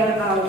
mag-bear out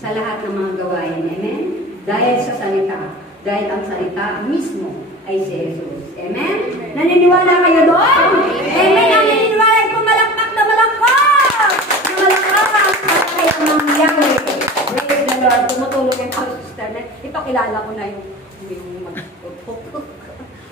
sa lahat ng mga gawain. Amen? Dahil sa salita. Dahil ang salita mismo ay si Jesus. Amen? Naniniwala kayo doon? Amen? Ang naniniwala ay pumalakpak na malakpak! Na malakpak para kayo mangyari. Praise the Lord. Tumutulog yung sister na. Ito, kilala ko na yung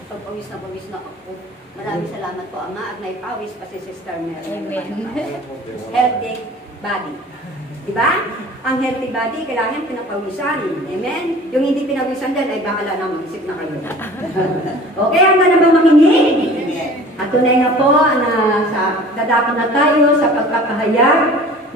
pagpawis na ako. Maraming salamat po, Ama, at may pawis pa si Sister Mary. Amen. Healthy body. Diba? Ang healthy body, kailangan pinapawisan. Amen? Yung hindi pinawisan dyan, ay bahala na mag-isip na kayo. Okay, handa na ba makinig? At tunay nga po na dadako na tayo sa pagpapahayag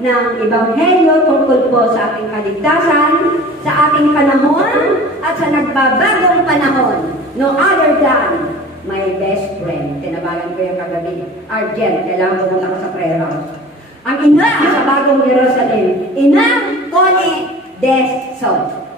ng Ebanghelyo tungkol po sa ating kaligtasan, sa ating panahon, at sa nagbabagong panahon. No other than my best friend. Tinabagan ko yung kagabi. Argent, kailangan pumunta ko sa prayer house. Ang ina sa bagong Jerusalem, Inang Connie Deson.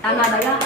Tama ba yan?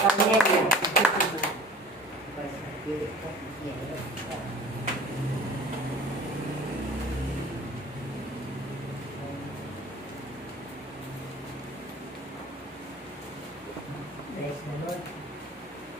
Pamilya.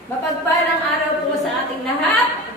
Mapagpalang araw po sa ating lahat.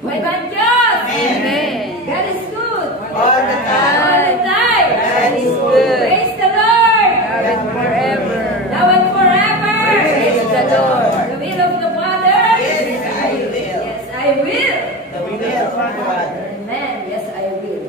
May bad Diyos! Amen! God is good! All the time! All the time! God is good! Praise the Lord! Now and forever! Now and forever! Praise the Lord! The will of the Father? Yes, I will. Yes, I will! The will of the Father. Amen! Yes, I will.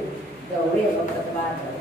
The will of the Father.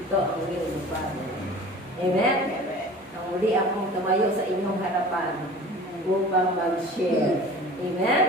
Ito ang will of the Father. Amen? Muli akong tumayo sa inyong harapan upang mag-share. Amen?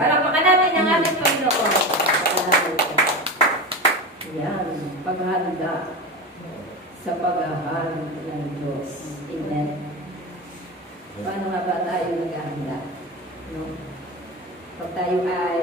Palakpakan natin ang ating Panginoon. Yan, paghahanda sa paghahal ng Diyos. Amen? Paano nga ba tayo naghahanda? No? Pag tayo ay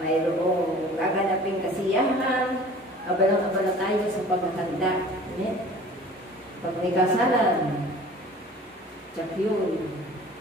mayroong gaganaping kasiyahan, abalang-abala tayo sa paghahanda. Amen? Pag may kasalan, tsak yun,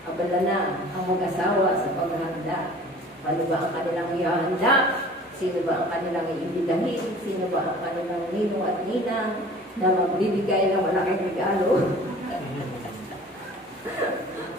abala na ang mag-asawa sa paghahanda. Paano ba ang kanilang ihahanda? Sino ba ang kanilang iibidahin? Sino ba ang kanilang ninong at ninang na magbibigay ng malaking regalo?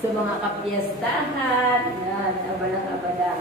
Sa mga kapiyastahan, yan, abalang-abala.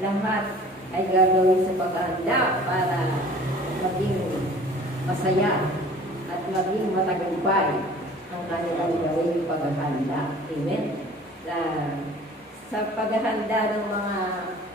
Lahat ay gagawin sa paghahanda para maging masaya at maging matagumpay ang kanilang gawing paghahanda. Amen? Sa paghahanda ng mga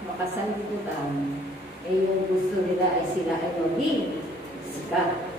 makasanlibutan, yung gusto nila ay sila ay maging sikat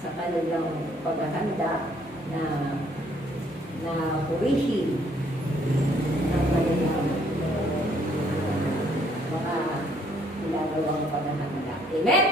sa kanilang paghahanda na purihin ang kanilang mga ginagawang paghahanda. Amen?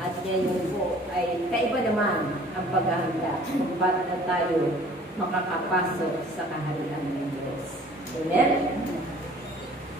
At ngayon po ay kaiba naman ang paghahanda kung ba't na tayo makakapasok sa kaharian ng Diyos. Amen?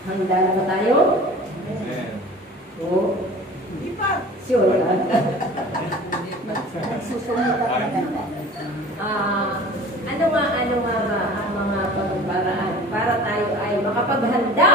Handa na ba tayo? Amen. Oo. Hindi pa. Sure lang. Susunod na maganda. Ano nga ba ang mga pagparaan para tayo ay makapaghanda,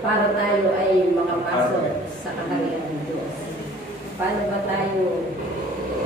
para tayo ay makapasok sa kaharian ng Diyos? Paano ba tayo?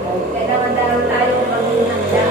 Kailangan daw tayo maging handa.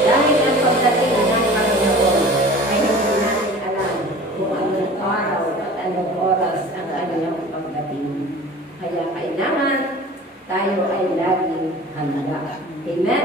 Dahil ang pagdating ng Panginoon ay hindi natin alam kung anong araw at anong oras ang kanyang pagdating. Kaya kailangan tayo ay laging handa. Amen?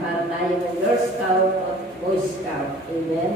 Para tayo ng Girl Scout at Boy Scout. Amen?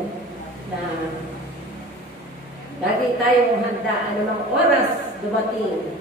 Na lagi tayong handa anumang oras dumating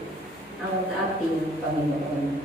ang ating Panginoon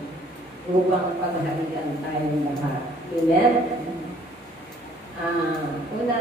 upang pagharian tayong lahat. Amen? Una,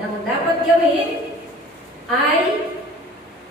ang dapat gawin ay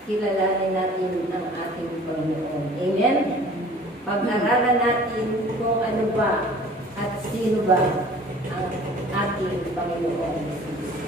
kilalanin natin ang ating Panginoon. Amen? Pag-aralan natin kung ano ba at sino ba ang ating Panginoon.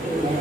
Amen?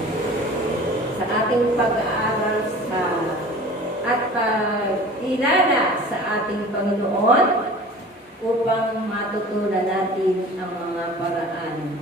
Sa ating pag-aaral at pagkilala sa ating Panginoon upang matutunan natin ang mga paraan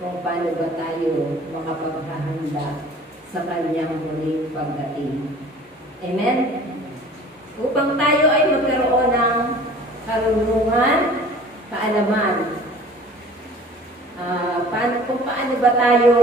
kung paano ba tayo makapaghahanda sa kanyang muling pagdating. Amen? Upang tayo ay karunungan, kaalaman. Kung paano ba tayo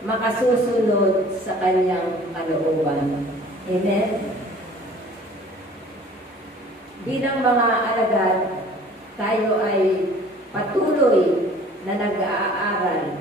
makasusunod sa kanyang kalooban. Amen? Bilang mga alagad, tayo ay patuloy na nag-aaral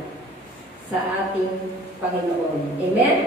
sa ating Panginoon. Amen?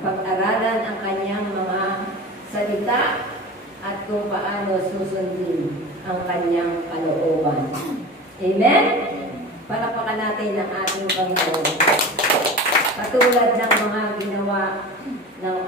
Pag-aralan ang kanyang mga salita at kung paano susundin ang kanyang kalooban. Amen? Palapakan natin ang ating Panginoon. Katulad ng mga ginawa ng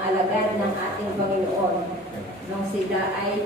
alagad ng ating Panginoon nung sila ay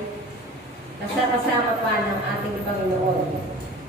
kasama pa ng ating Panginoon.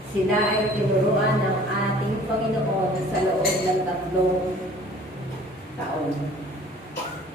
Sila ay tinuruan ng ating Panginoon sa loob ng 3 taon.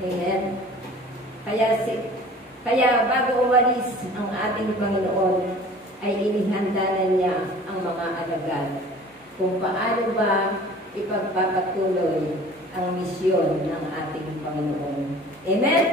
Amen? Kaya bago umalis ang ating Panginoon, ay inihanda na niya ang mga alagad kung paano ba ipagpapatuloy ang misyon ng ating Panginoon. Amen?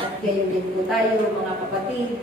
At gayon din po tayo mga kapatid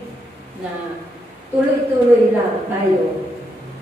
na tuloy-tuloy lang tayo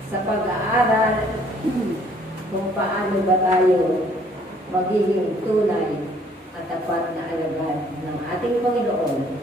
sa pag-aaral kung paano ba tayo magiging tunay at tapat na alagad ng ating Panginoon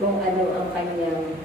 kung ano ang kanyang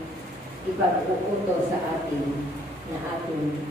ipag-uuto sa atin na ating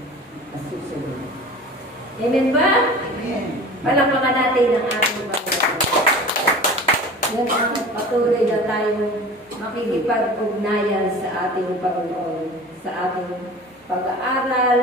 masusunod. Amen ba? Amen. Palakpakan natin ang ating Panginoon. Yan ang patuloy na tayong makikipag-ugnayan sa ating Panginoon, sa ating pag-aaral,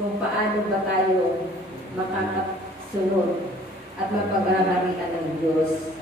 kung paano ba tayo makakasunod at mapaghaharian ng Diyos.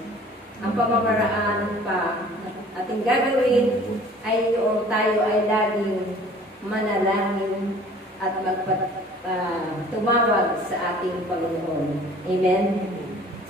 Ang pamamaraan pa ating gagawin ay yung tayo ay laging manalangin at tumawag sa ating Panginoon. Amen?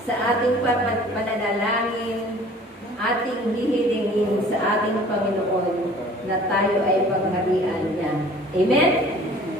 Sa ating pananalangin, ating hihilingin sa ating Panginoon na tayo ay pagharian niya. Amen?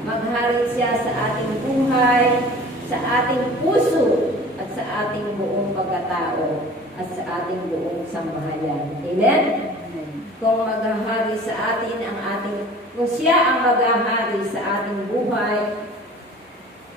Maghari siya sa ating buhay, sa ating puso, at sa ating buong pagkatao, at sa ating buong sambahayan. Amen? Kung maghahari sa atin kung siya ang maghahari sa ating buhay,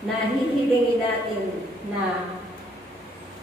na hihilingin natin na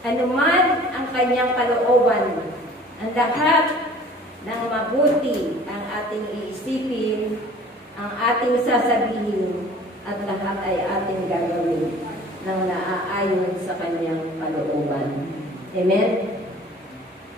anuman ang kanyang kalooban, ang lahat ng mabuti ang ating iisipin, ang ating sasabihin, at lahat ay ating gagawin ng naaayon sa kanyang kalooban. Amen?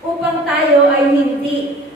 Upang tayo ay hindi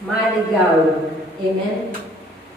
maligaw. Amen?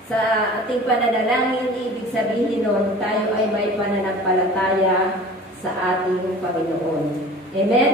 Sa ating pananalangin, ibig sabihin nun, tayo ay may pananampalataya sa ating Panginoon. Amen?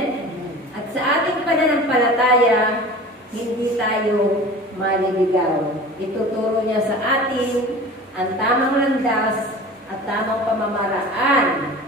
At sa ating pananampalataya, hindi tayo maliligaw. Ituturo niya sa atin ang tamang landas at tamang pamamaraan.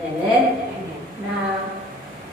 Amen? Na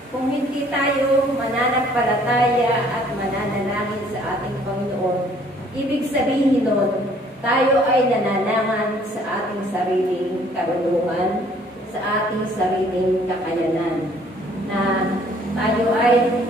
kung hindi tayo mananampalataya at mananalangin sa ating Panginoon, ibig sabihin nun, tayo ay nananangan sa ating sariling karunungan, sa ating sariling kakayanan, na tayo ay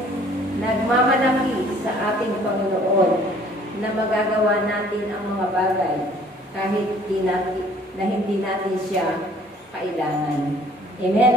nagmamalaki sa ating Panginoon na magagawa natin ang mga bagay kahit hindi natin siya kailangan. Amen?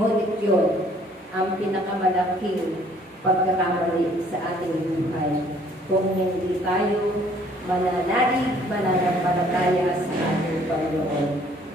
Ngunit yun ang pinakamalaking pagkakamali sa ating buhay kung hindi tayo mananampalataya sa ating Panginoon.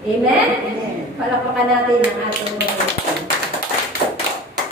Amen? Palakpakan natin ang ating Panginoon.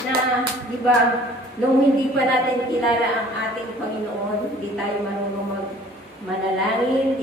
Na, di ba, nung hindi pa natin kilala ang ating Panginoon, di tayo marunong manalangin,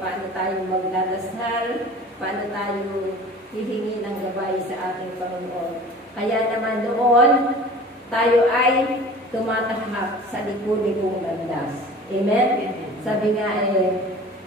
paano tayo magdadasal, paano tayo hihingi ng gabay sa ating Panginoon. Kaya naman noon, tayo ay tumatahak sa liku-likong landas. Amen? Sabi nga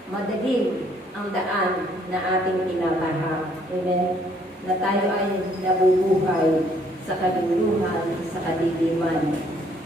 madaling ang daan na ating tinatahak. Amen? Na tayo ay nabubuhay sa kaduluhan, sa kadiliman.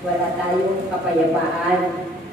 Wala tayong kapayapaan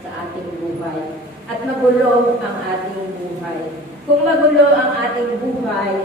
sa ating buhay. At magulo ang ating buhay. Kung magulo ang ating buhay,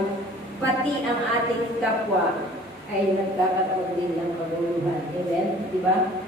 pati ang ating kapwa ay nagkakaroon din ng kaguluhan. Amen? Diba?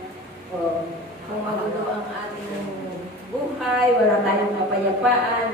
O, kung magulo ang ating buhay, wala tayong kapayapaan,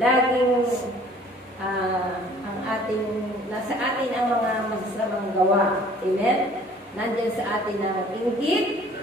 laging nasa atin ang mga masasamang gawa. Amen? Nandiyan sa atin ang inggit,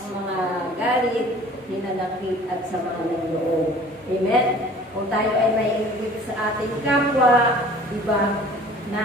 ang mga galit, hinanakit at sama ng loob. Amen? Kung tayo ay may inggit sa ating kapwa, diba, na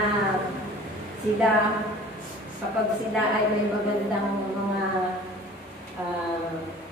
sila, kapag sila ay may magandang mga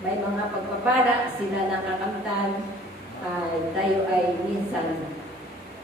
may mga pagpapala, sila nakakamtan, tayo ay minsan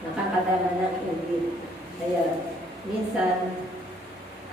nakakadala ng inggit. Kaya minsan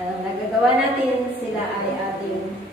ang nagagawa natin, sila ay ating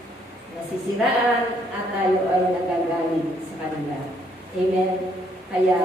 nasisiraan at tayo ay nagagalit sa kanila. Amen? Kaya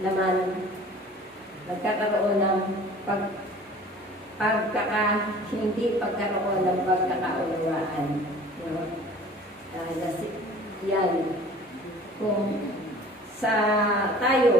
naman nagkakaroon ng hindi pagkaroon ng pagkakaunawaan. No? Yan. Kung tayo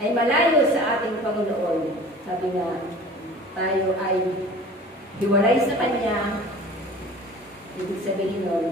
ay malayo sa ating Panginoon, sabi nga, tayo ay hiwalay sa Kanya, ibig sabihin nun,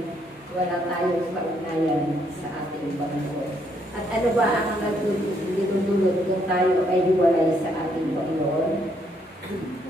wala tayong kaugnayan sa ating Panginoon. At ano ba ang nagdudulot kung tayo ay hiwalay sa ating Panginoon?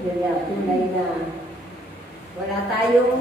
Yun nga, tunay na wala tayong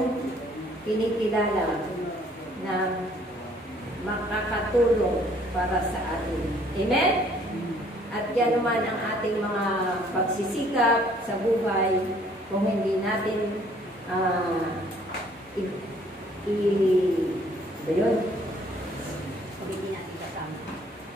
kinikilala na makakatulong para sa atin. Amen? At yan naman ang ating mga pagsisikap sa buhay kung hindi natin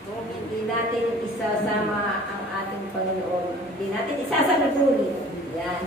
kung hindi natin isasama ang ating Panginoon, hindi natin isasalutunin. Yan.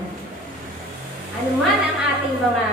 Ano man ang ating mga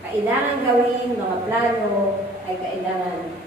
kailangan gawin, mga plano, ay kailangan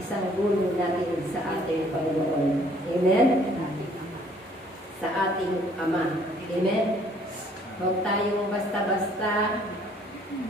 isang gulo natin sa ating Panginoon. Amen? Sa ating Ama. Amen? Huwag tayong basta-basta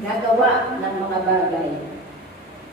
gagawa ng mga bagay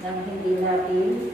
nang hindi natin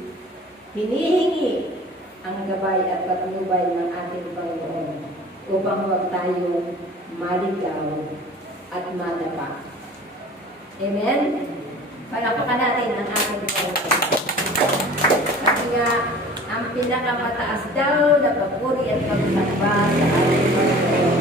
hinihingi ang gabay at patnubay ng ating Panginoon upang huwag tayong maligaw at madapa. Amen? Palakpakan natin ang ating Panginoon. Kasi nga, ang pinakamataas daw na papuri at pagsamba sa ating Panginoon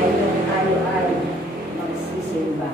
ay yung tayo ay magsisimba.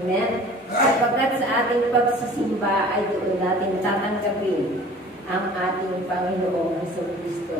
Amen? Sapagkat sa ating pagsisimba ay doon natin tatanggapin ang ating Panginoong Jesucristo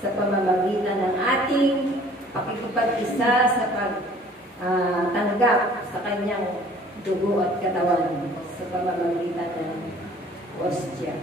sa pamamagitan ng ating pakikipag-isa sa pagtanggap sa kanyang dugo at katawan sa pamamagitan ng ostya.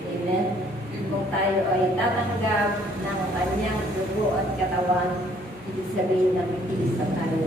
Amen? Kung tayo ay tatanggap ng kanyang dugo at katawan, ibig sabihin na mag-iisa tayo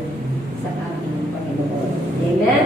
sa ating Panginoon. Amen?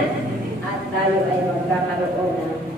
At tayo ay magkakaroon ng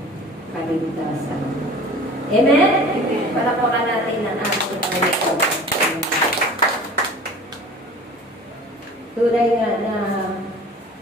kaligtasan. Amen? Palakpakan natin ang ating Panginoon. Tunay nga na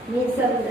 minsan,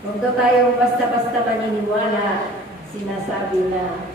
huwag daw tayong basta-basta maniniwala, sinasabi na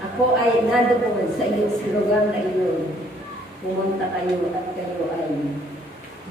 ako ay nandoon sa iyong lugar na iyon. Pumunta kayo at kayo ay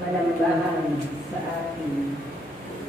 manambahan sa akin.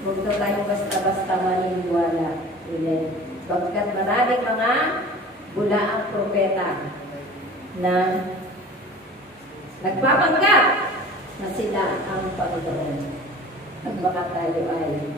Huwag daw tayong basta-basta maniniwala. Amen. Pagkat maraming mga bulaang propeta na nagpapanggap na sila ang Panginoon. At baka tayo ay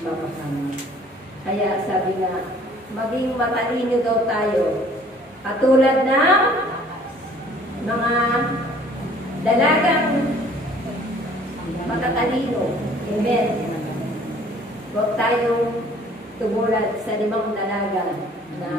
mapasama. Kaya sabi nga, maging matalino daw tayo. Katulad ng mga dalagang matatalino. Amen. Huwag tayong tumulad sa 5 dalaga na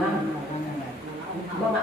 mga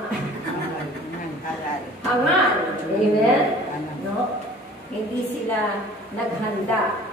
hangal. Amen. No? Hindi sila naghanda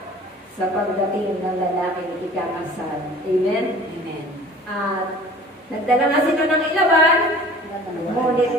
sa pagdating ng lalaking ikakasal. Amen? Amen. At nagdala nga sila ng ilawan, ngunit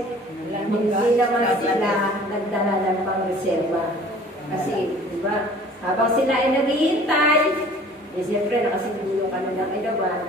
hindi naman sila nagdala ng pang-reserva. Kasi, di ba, habang sila ay naghihintay, siyempre nakasiguro ka na ng ilawan,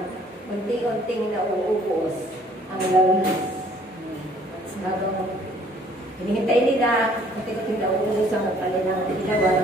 unti-unting nauubos ang lawis. Habang hinihintay nila, unti-unting nauubos ang kanilang ilawan.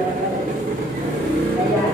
Kaya,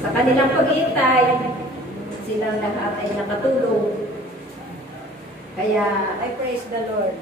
sa kanilang paghihintay, silang lahat ay nakatulog Kaya, I praise the Lord.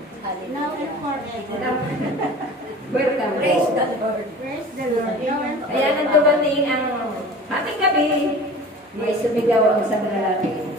Now and Hallelujah. forever. welcome Praise po. the Lord. Praise the Lord. Now and Kaya nang dumating ang ating gabi, may sumigaw ang isang lalaki.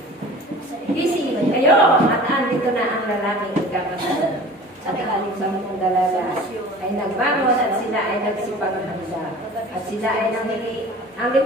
Gising kayo! At andito na ang lalaking ikakasal. At ang 10 dalaga ay nagbangon at sila ay nagsipaghanda. At sila ay nangingi. Ang 5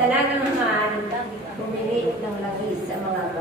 dalagang naman humingi ng langis sa mga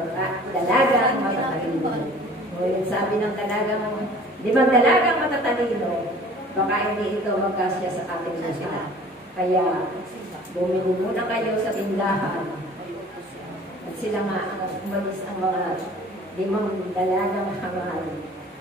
dalagang matatalino. Ngunit sabi ng dalagang 5 dalagang matatalino, baka hindi ito magkasya sa ating nasa. Kaya bumili muna kayo sa tindahan. At sila nga umalis ang mga 5 dalagang hangal.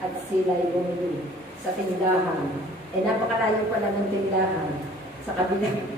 At sila ay bumili sa tindahan. Eh napakalayo pala ng tindahan sa kabilang.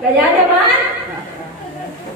Kaya naman,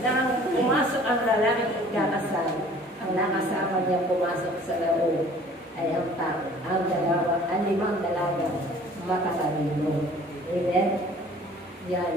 nang pumasok ang lalaking ikakasal, ang nakasama niya pumasok sa loob ay ang tao, ang 5 dalaga makatalino. Amen? Yan.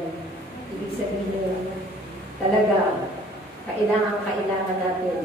Ibig sabihin, talaga, kailangan natin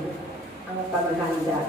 ang paghanda.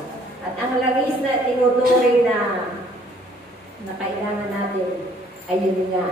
At ang langis na tinuturing na kailangan natin ay yun nga,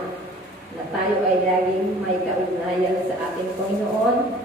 na tayo ay laging may kaugnayan sa ating Panginoon,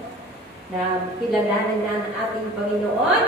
na kilalanin na ang ating Panginoon,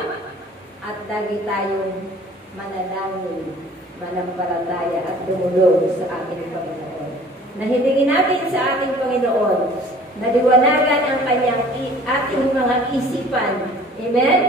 at lagi tayong manalangin, manampalataya at dumulog sa ating Panginoon. Nahilingin natin sa ating Panginoon na liwanagan ang kanyang ating mga isipan. Amen?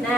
Na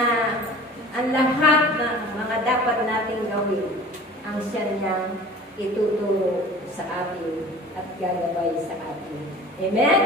ang lahat ng mga dapat nating gawin ang siya niyang ituturo sa atin at gagabay sa atin. Amen?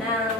Na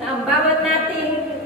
ang bawat nating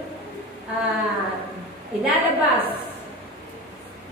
ilalabas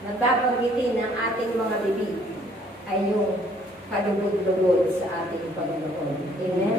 na babanggitin ng ating mga bibig ay yung kalugod-lugod sa ating Panginoon. Amen?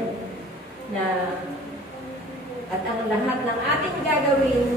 At ang lahat ng ating gagawin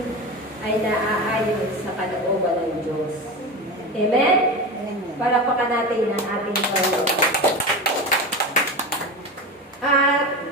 ay naaayon sa kalooban ng Diyos. Amen? Palapakan natin ang ating Panginoon. At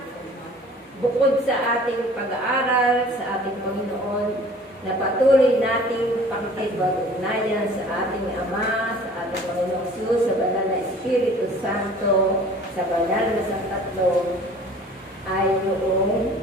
bukod sa ating pag-aaral sa ating Panginoon, na patuloy nating pakikipag-ugnayan sa ating Ama, sa ating Panginoong Diyos, sa banal na Espiritu Santo, sa banal na Santatlo, ay noong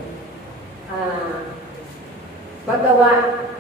paggawa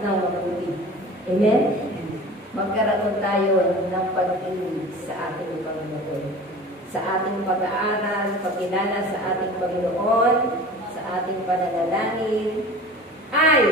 ng mabuti. Amen? Magkaroon tayo ng pag-ibig sa ating Panginoon. Sa ating pag-aaral, pagkilala sa ating Panginoon, sa ating pananalangin, ay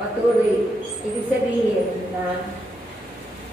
patuloy. Ibig sabihin na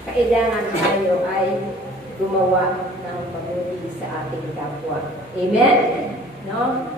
kailangan tayo ay gumawa ng mabuti sa ating kapwa. Amen? No?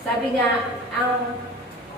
Sabi nga, ang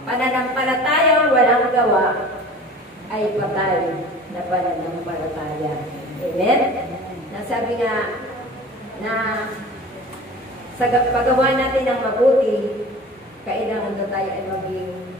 pananampalatayang walang gawa ay patay na pananampalataya. Amen? Nasabi nga na sa paggawa natin ng mabuti, kailangan na tayo ay maging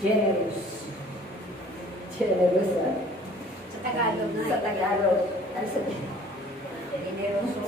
generous. Generous, ha? Sa Tagalog na. Sa Tagalog. Ano sa Generoso.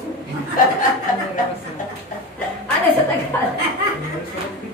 Ano sa Tagalog?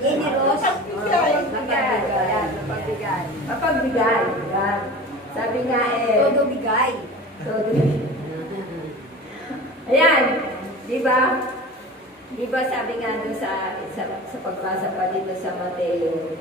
Generoso. Mapagbigay. Mapagbigay. Mapagbigay. Yan. Sabi nga Todo bigay. todo. Ayan. Di ba? Di ba sabi nga doon sa pagbasa pa dito sa Mateo,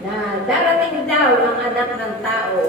na darating daw ang anak ng tao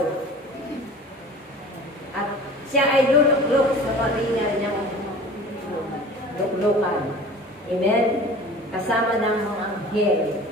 at siya ay luluklok sa maringal niyang luklukan. Amen? Kasama ng mga anghel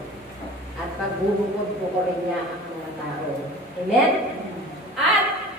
at pagbubukod-bukorin niya ang mga tao. Amen? At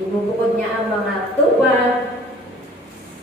ibubukod niya ang mga tupa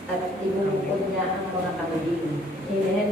at ibubukod niya ang mga kambing. Amen?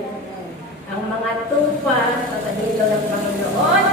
Ang mga tupa sa dito ng Panginoon,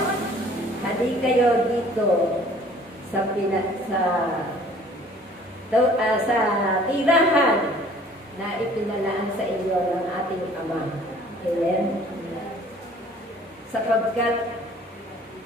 hali kayo dito sa tirahan na ipinalaan sa inyo ng ating Ama. Amen? Sapagkat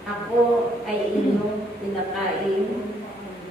ako ay inyong pinakain,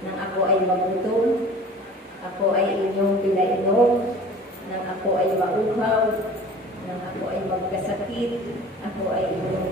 nang ako ay magutom, ako ay inyong pinainom, nang ako ay mauhaw, nang ako ay magkasakit, ako ay inyong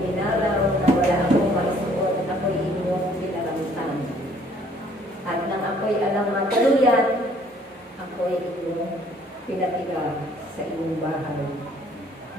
ay inyong pinatiga sa inyong bahay.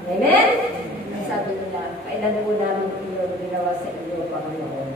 Amen? Sabi nila, kailan po namin inyong ginawa sa inyo, Panginoon?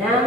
Nang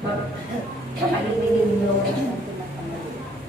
pakainin ninyo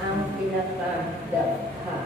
ang pinakadakha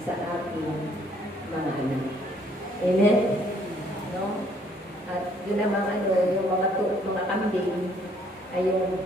sa aking mga anak. Amen? No? At yun naman yung mga kambing ay yung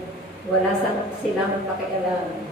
wala silang pakialam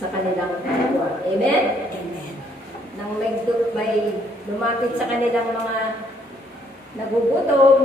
sa kanilang kapwa. Amen? Amen. Nang may lumapit sa kanilang mga nagugutom,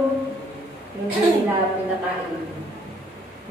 hindi nila pinakain.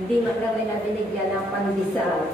Hindi man lang nila binigyan ng pandesal.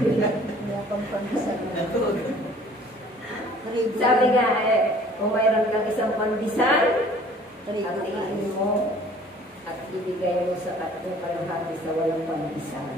Wala pang pagkasal. Sabi nga, kung mayroon kang isang pandesal, hatiin mo at ibigay mo sa tatlong kalahati sa walang pandesal.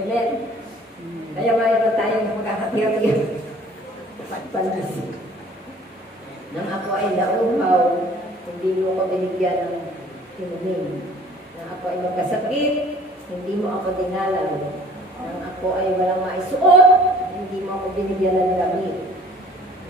Amen? Kaya mayroon tayong magkakatiyar-tiyar. Pandesal. Nang ako ay nauhaw, hindi mo ko binigyan ng inumin. Nang ako ay magkasakit, hindi mo ako dinalaw. Nang ako ay walang maisuot, hindi mo ako binigyan ng damit.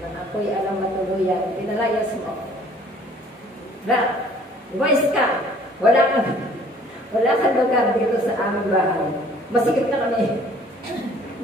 Nang ako ay alam matuluyan, pinalayas mo ako. Lumayas ka! Wala kang lugar dito sa aming bahay. Masikip na kami.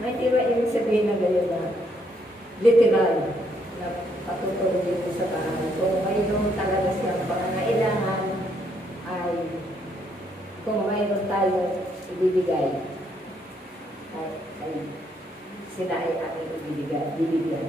Naitira yung sabihin na gano'n na literal na patutuloy dito sa bahay. Kung mayroon talaga silang pangangailangan, ay kung mayroon tayo ibibigay, ay sila ay ating ibibigay.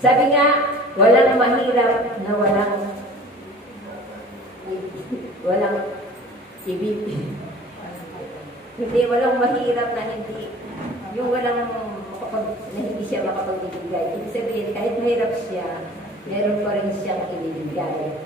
Sabi nga, walang mahirap na walang ibibigay. Hindi, walang mahirap na hindi siya makapagbibigay. Ibig sabihin, kahit mahirap siya, meron pa rin siyang ibibigay.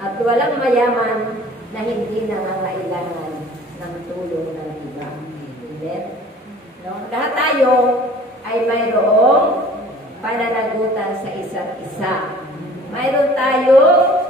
At walang mayaman na hindi nangangailangan ng tulong ng iba. Amen? No? Lahat tayo ay mayroong pananagutan sa isa't isa. Mayroon tayo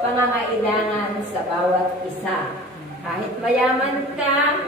pangangailangan sa bawat isa. Kahit mayaman ka,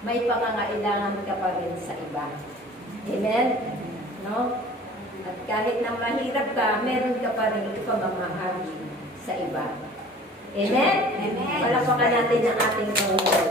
may pangangailangan ka pa rin sa iba. Amen? No? At kahit na mahirap ka, meron ka pa rin ipamamahagi sa iba. Amen? Amen. Palakpakan natin ang ating Panginoon.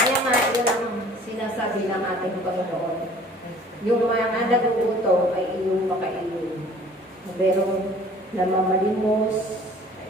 Kaya nga, yun ang sinasabi ng ating Panginoon. Yung mga nagugutom ay iyong makainin. Merong namamalimos,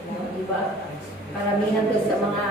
yung iba, karamihan doon sa mga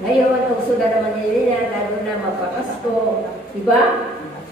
ngayon, uso na naman nila, lalo na magpapasko, diba?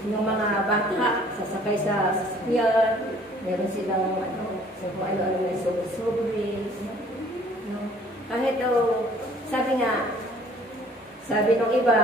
Yung mga bata, sasakay sa sasakyan, meron silang kung ano-ano na sobre-sobre. No? Kahit sabi ng iba,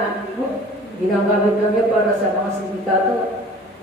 ginagamit lang niya para sa mga sindikato.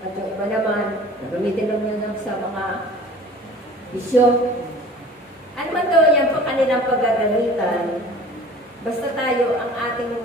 At yung iba naman, gamitin lang niya sa mga bisyo. Ano man daw yan po kanilang paggagamitan, basta tayo ang ating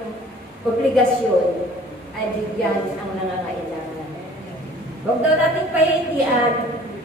obligasyon ay bigyan ang nangangailangan. Huwag daw natin pahindian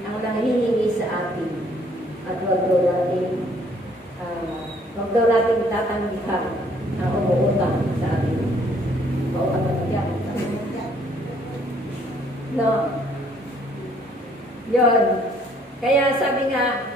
ang nanghihingi sa atin. At huwag daw natin tatanggihan ang umuutang sa atin. Mauutang yan. No? Yun. Kaya sabi nga,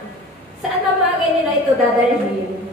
saan mamagay nila ito dadalhin?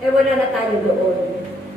Wala na tayo doon.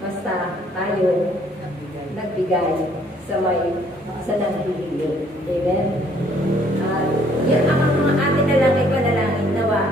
Basta tayo nagbigay sa nanghihingi. Amen? Yan ang mga atin na lang ay panalangin nawa.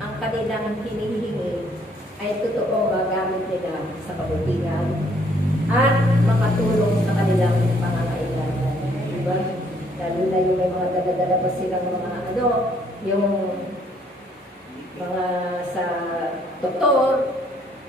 Ang kanilang hinihingi ay totoong magamit nila sa kabutihan at makatulong sa kanilang pangangailangan. Diba? Lalo na yung may mga daladala pa silang mga yung mga sa doktor,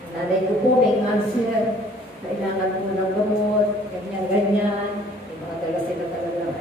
nanay ko po, may cancer, kailangan po ng gamot, ganyan. May mga dala sila talagang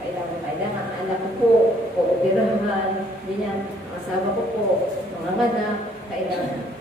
kailangan, ang anak ko po, operahan, ganyan, ang asawa ko po, mga anak, kailangan.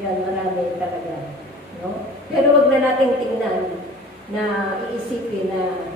Yan, marami talaga. No? Pero wag na nating tingnan na iisipin na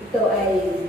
ito ay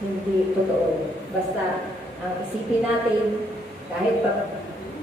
hindi totoo. Basta, ang isipin natin, kahit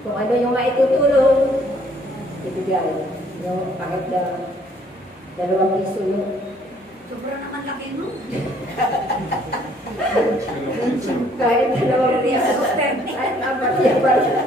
kung ano yung maitutulong, ibigay. No? Kahit na 2 piso yun. Sobra naman laki mo. Kahit 2 piso. Kahit 4 siya pa siya.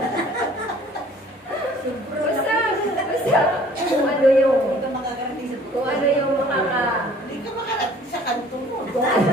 Basta, kung ano yung, Ito makakarating sa kung ano yung makaka, Hindi ka makarating sa kanto mo. kung ano,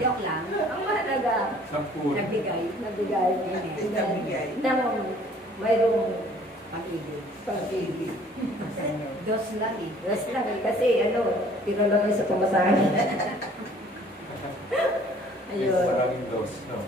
Joke lang. ang mahalaga, Nagbigay. nabigay, Nabigay. nang mayroong Pag-ibig. pag-ibig. Dos lang eh. Rest lang eh, kasi ano, tiro lang yun sa pamasahe. Ayun. Maraming dos, no?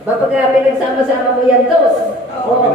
Kapag pinagsama-sama mo yan, dos. Oo,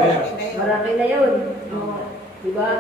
Marami na yun. Diba?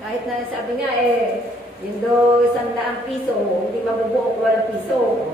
Kahit na sabi nga yung 100 piso, hindi mabubuo kung walang piso.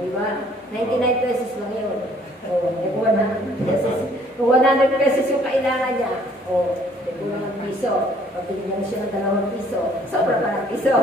Diba? 99 pesos lang yun. Kung 100 pesos. Kung 100 pesos yung kailangan niya, kulang ng piso. Pag binigyan mo siya ng 2 piso, sobra pa ng piso.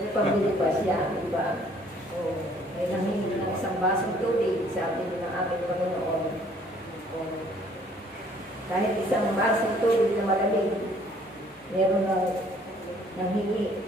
May pambili pa siya, diba? May nanghingi ng isang basong tubig sa atin ng aming Panginoon. Kahit isang basong tubig na malamig, meron ng nanghingi.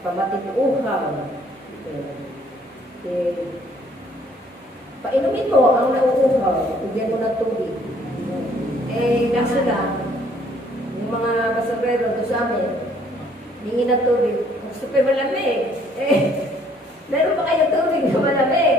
Pamatituuhaw. Painumin mo ang nauuhaw, bigyan mo ng tubig. Kaso lang, yung mga basurero doon sa amin, hingi ng tubig, super malamig. Meron pa kayo tubig na malamig?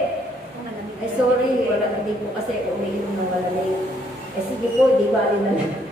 Ay, sorry, wala, hindi po kasi umiinom ng malamig. Sige po, di ba rin na lang.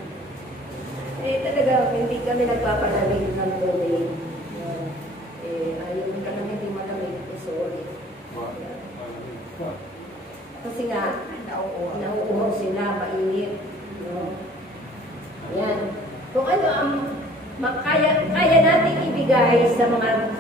Talaga, hindi kami nagpapalamig ng tubig. Ayun ka lang hindi malamig. Sorry. Kasi nga, nauuhaw sila, mainit. Yan. Kung ano ang kaya natin ibigay sa mga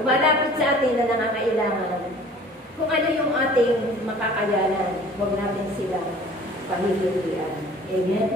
lumalapit sa atin na nangangailangan, kung ano yung ating makakayanan, huwag natin sila pahihilian. Amen?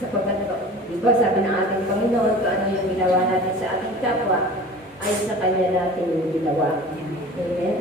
Sapagkat, di ba sabi ng ating Panginoon, kung ano yung ginawa natin sa ating kapwa, ay sa Kanya natin yung ginawa. Amen?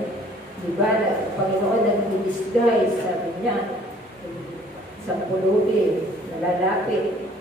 Di ba, Panginoon nag-disguise, sabi niya, sa pulubi, nalalapit.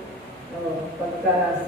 Pagka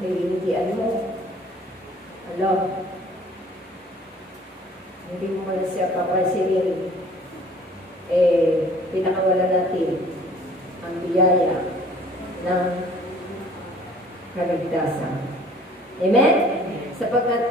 hihindian mo, alam, hindi mo na siya papansin, pinakawala natin ang biyaya ng kaligtasan. Amen? Sapagkat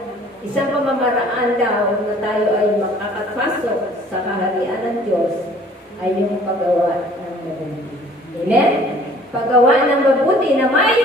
isang pamamaraan daw na tayo ay makakapasok sa kaharian ng Diyos ay yung paggawa ng mabuti. Amen? Paggawa ng mabuti na may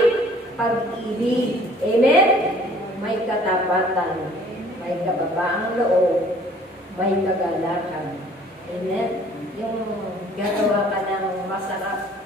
pag-ibig. Amen? May katapatan, may kababaang loob, may kagalakan. Amen? Yung gagawa ka ng masarap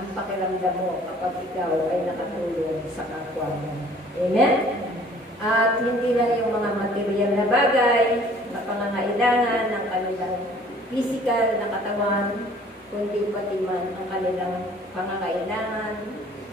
ang pakiramdam mo kapag ikaw ay nakatulong sa kapwa mo. Amen? At hindi lang yung mga material na bagay na pangangailangan ng kanilang physical na katawan, kundi pati man ang kanilang pangangailangan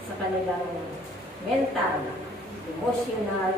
sa kanilang mental, emotional,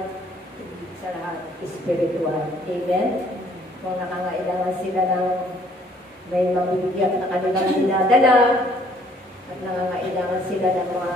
sa lahat, spiritual. Amen? Kung nakangailangan sila ng may mabibigyan na kanilang dinadala at nangangailangan sila ng mga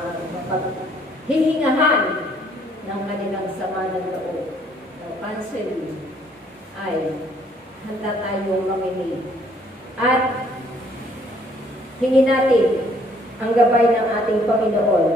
paghihingahan ng kanilang sama ng loob, ng counseling, ay handa tayong mamili. At hingin natin ang gabay ng ating Panginoon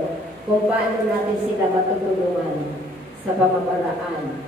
kung paano natin sila matutulungan sa pamamaraan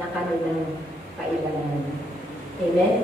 na kanilang kailangan. Amen?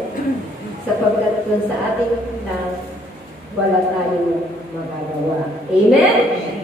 Sapagkat kung sa ating lang, wala tayong magagawa. Amen?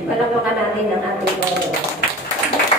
Palakpakan natin ang ating Panginoon.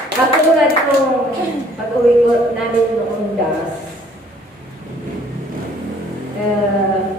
Katulad kong pag-uwi ko namin noong DAS,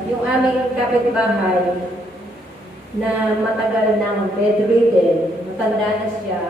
yung aming kapitbahay na matagal ng bedridden, matanda na siya,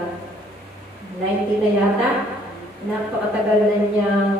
90 na yata, napakatagal na niyang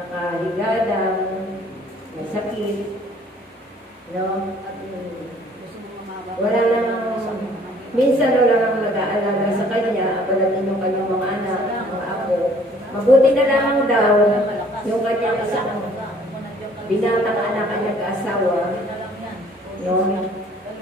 nakahigadang, may sakit, no? Wala nang, minsan wala nang nag-aalaga sa kanya, abalatin yung kanyang mga anak, mga apo. Mabuti na lang daw yung kanyang binatang anak ang nag-asawa, no?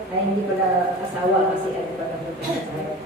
Ay hindi pala asawa kasi ano pala magkakasal.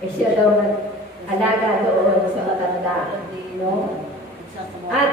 Eh siya daw nag-alaga doon sa matanda, no? At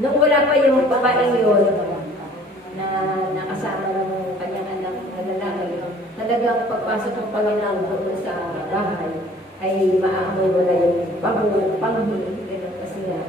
nung wala pa yung babaeng yun na nakasama ng kanyang anak na lalaki, talagang pagpasok ng Panginoon doon sa bahay ay maaamoy wala yung panghi, gano'n kasi nga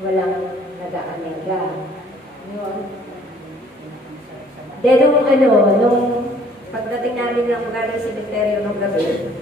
walang nag-aalaga. Yun. Then nung pagdating namin ng galing cemetery ng gabi,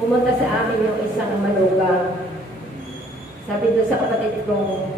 pumunta sa amin yung isang malugang. Sabi doon sa kapatid kong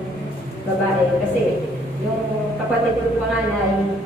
babae, kasi yung kapatid kong panganay,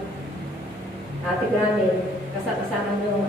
ate namin, kasama yung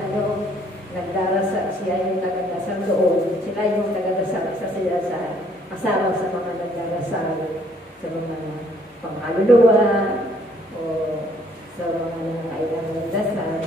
nagdarasal, siya yung nagdarasal doon. Sila yung nagdarasal, isa sila sa kasama sa mga nagdarasal, sa mga pangkaluluwa, o sa mga nangailang ng dasal.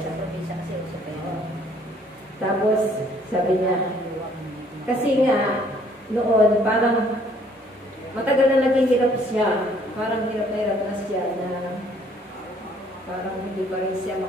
Tapos, sabi niya, kasi nga, noon, parang matagal na naghihirap siya. Parang hirap na hirap na siya na parang hindi pa rin siya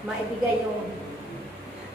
maibigay yung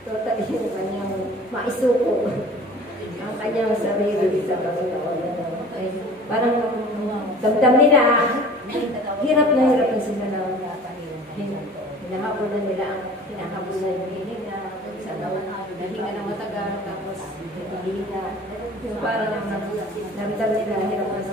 total yung kanyang maisuko ang kanyang sarili sa Panginoon. Parang damdam nila, hirap na sila na hinahabulan nila ang hinahabulan ng hininga, sa nahinga ng matagal, tapos hininga. Yung parang namdam nila, hirap na.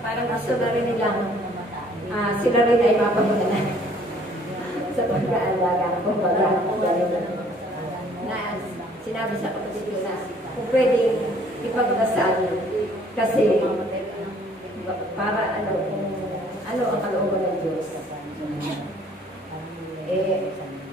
Parang gusto na rin nilang sila rin ay mapahinga na sa pag-aalaga. Kumbaga, na sinabi sa kapatid ko na kung pwedeng ipagdasal kasi para ano ang kalooban ng Diyos.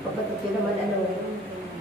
Kapatid ko naman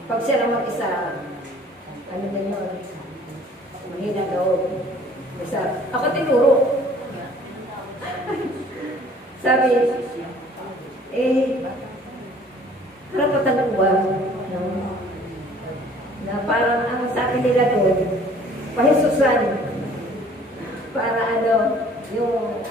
pag siya naman isa, din yun, mahina daw. Ako tinuro. Sabi, karapatan ko ba? Na parang ang sabi nila doon, pahisusan. Para yung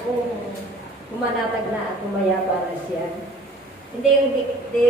kumanatag na at kumayapa na siya. Hindi,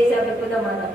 sabi ko naman,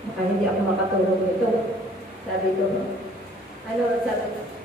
baka hindi ako makatulog nito. Sabi ko,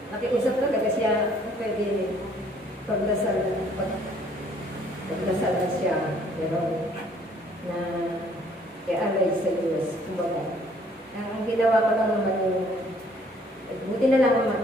nakiusap talaga siya, pwede pagdasal na siya, pero na i-alay sa Diyos. Kumbaga, ang ginawa ko lang naman buti na lang naman,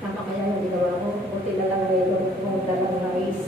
tama kaya yung ginawa ko, buti na lang mayroon pumunta ng mais.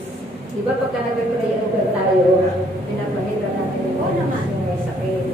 Di ba pagka nag-triangle tayo, pinapahira natin yung may sakit.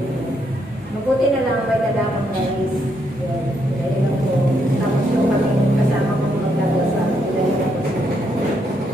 Mabuti na lang may dalamang mais. Pinahilang ko. Tapos yung kami kasama ko magdadasal. Pinahilang ko.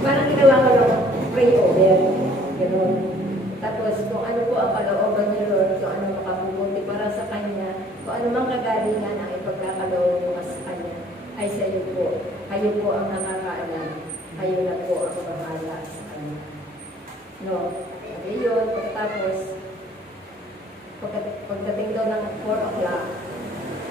Parang ginawa ko lang pray over. Ganun. Tapos kung ano po ang kalooban ni Lord, kung ano makabubuti para sa Kanya, kung ano mang kagalingan ang ipagkakaloob mo sa Kanya, ay sa iyo po. Kayo po ang nakakaalam. Kayo na po ang bahala sa Kanya. No? Sabi yun, pagkatapos, pagdating daw ng 4 o'clock,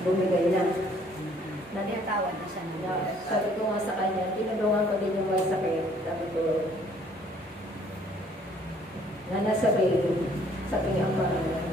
bumigay na. Nangyatawad na siya nila. Sabi ko nga sa kanya, tinulungan ko din yung may sakit. Sabi ko, na nasabi, sabi niya ang pangalan,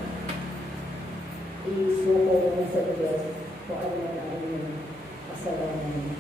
isuko mo sa Diyos kung ano na ang iyong kasalanan.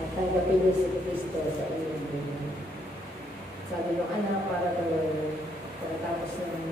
At tanggapin niyo si Kristo sa iyong buhay. Sabi ng anak, para tuloy, pagkatapos ng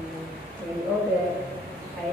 over, ay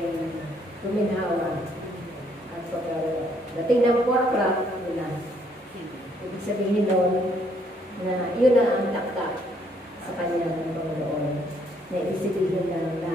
luminhawa. At pagdating ng 4 o'clock, na ibig sabihin noon na yun na ang taktak sa kanya ng Panginoon. Na ibig sabihin na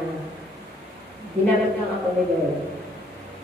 dinamit lang ako ni Lord.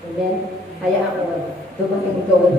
Amen? Kaya ako dumating doon.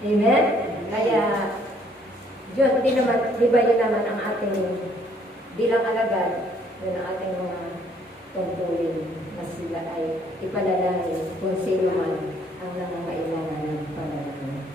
Amen? Kaya yun, di ba yun naman ang ating bilang alagad, yun ang ating mga tungkulin na sila ay ipalalangin kung sino man ang nangangailangan ng panalangin.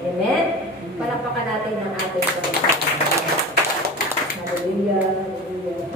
Amen? Palakpakan natin ang ating Panginoon. Hallelujah, hallelujah.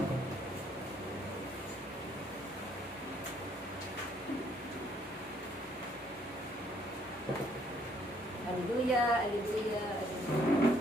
Hallelujah, hallelujah, hallelujah.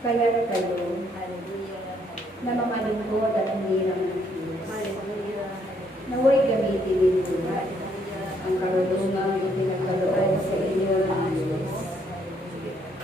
Kaya kayo, hallelujah, hallelujah. na mga lingkod at hirang ng Diyos. Naway gamitin ninyo ang karunungang ipinagkaloob sa inyo ng Diyos.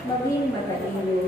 Maging matalino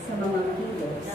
sa mga kilos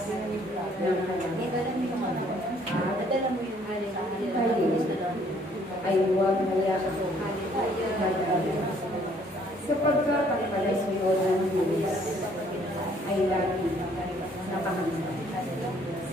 ng kanyang at kayo ay huwag mayakap sapagkat ang palasunod ng Diyos ay lagi nakahanda.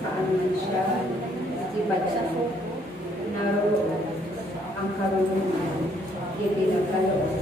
Saan man siya iba't naroon ang karunungan ipinagkaloob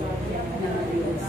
ng Diyos.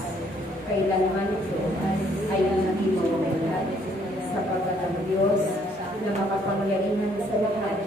Kailanman ito ay hindi mawala sapagkat ang Diyos na makapangyarihan sa lahat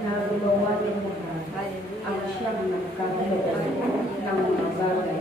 na gumawa ng lahat ang siyang nagkakaloob ng mga bagay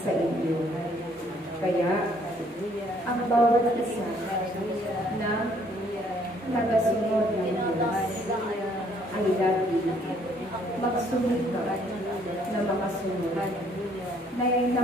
sa inyo. Kaya ang bawat isa na nagasunod ng Diyos ay lagi magsumikap na makasunod na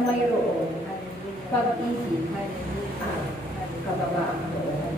mayroon pag-ibig at kababaang loob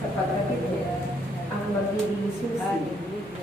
sapagkat ito ang magiging susi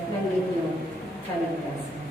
ng inyong kaligtasan.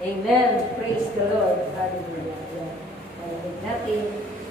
Amen. Praise the Lord. Hallelujah. Panalig natin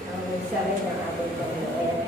ang mensahe ng ating Panginoon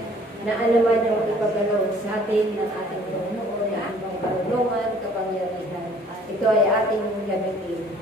na alaman ang ipagalaw sa atin ng ating Panginoon na ang karunungan, kapangyarihan. Ito ay ating gamitin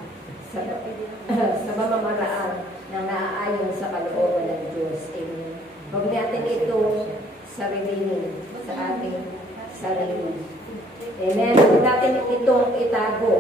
sa mamamaraan na naaayon sa kalooban ng Diyos. Amen. Huwag natin ito sarilinin sa ating sarili. Amen. Huwag natin itong itago.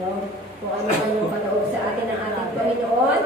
No? Kung ano man yung kaloob sa atin ng ating Panginoon,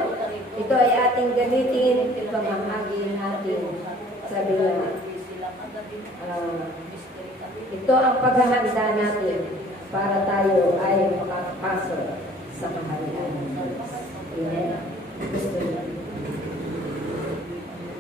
ito ay ating gamitin, ipamahagi natin. Sabi nga, ito ang paghahanda natin para tayo ay makapasok sa kaharian ng Diyos. Amen. Gusto niyo.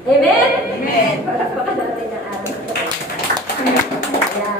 Amen? Amen. Palakpakan natin ang ating Diyos. Kaya,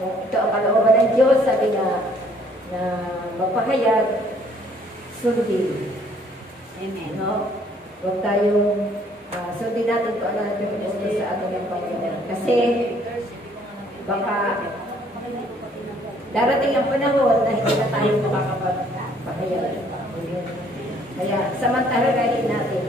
ito ang kalooban ng Diyos, sabi nga, na magpahayag, sundin. Amen. No? Huwag tayong sundin natin kung ano natin pupunta sa ating ng Panginoon. Kasi, baka darating ang panahon na hindi na tayo makakapagpahayag. Kaya, samantalahin natin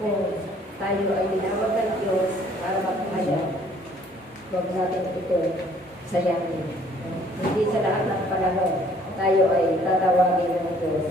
kung tayo ay tinawag ng Diyos para magpahayag. Huwag natin ito sayangin. Hindi sa lahat ng panahon tayo ay tatawagin ng Diyos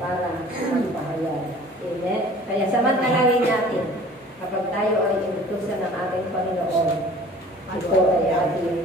para magpahayag. Amen? Kaya samantalangin natin kapag tayo ay inutusan ng ating Panginoon, ito ay ating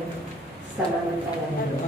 samantalangin.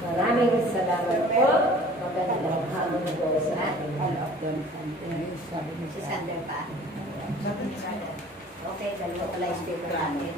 Maraming salamat po. Magandang hapon po sa ating Si Sander pa. Okay, dalawa pala yung speaker natin.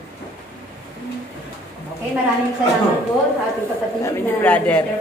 Okay, maraming salamat po sa ating kapatid Sabi ni na brother. Mr.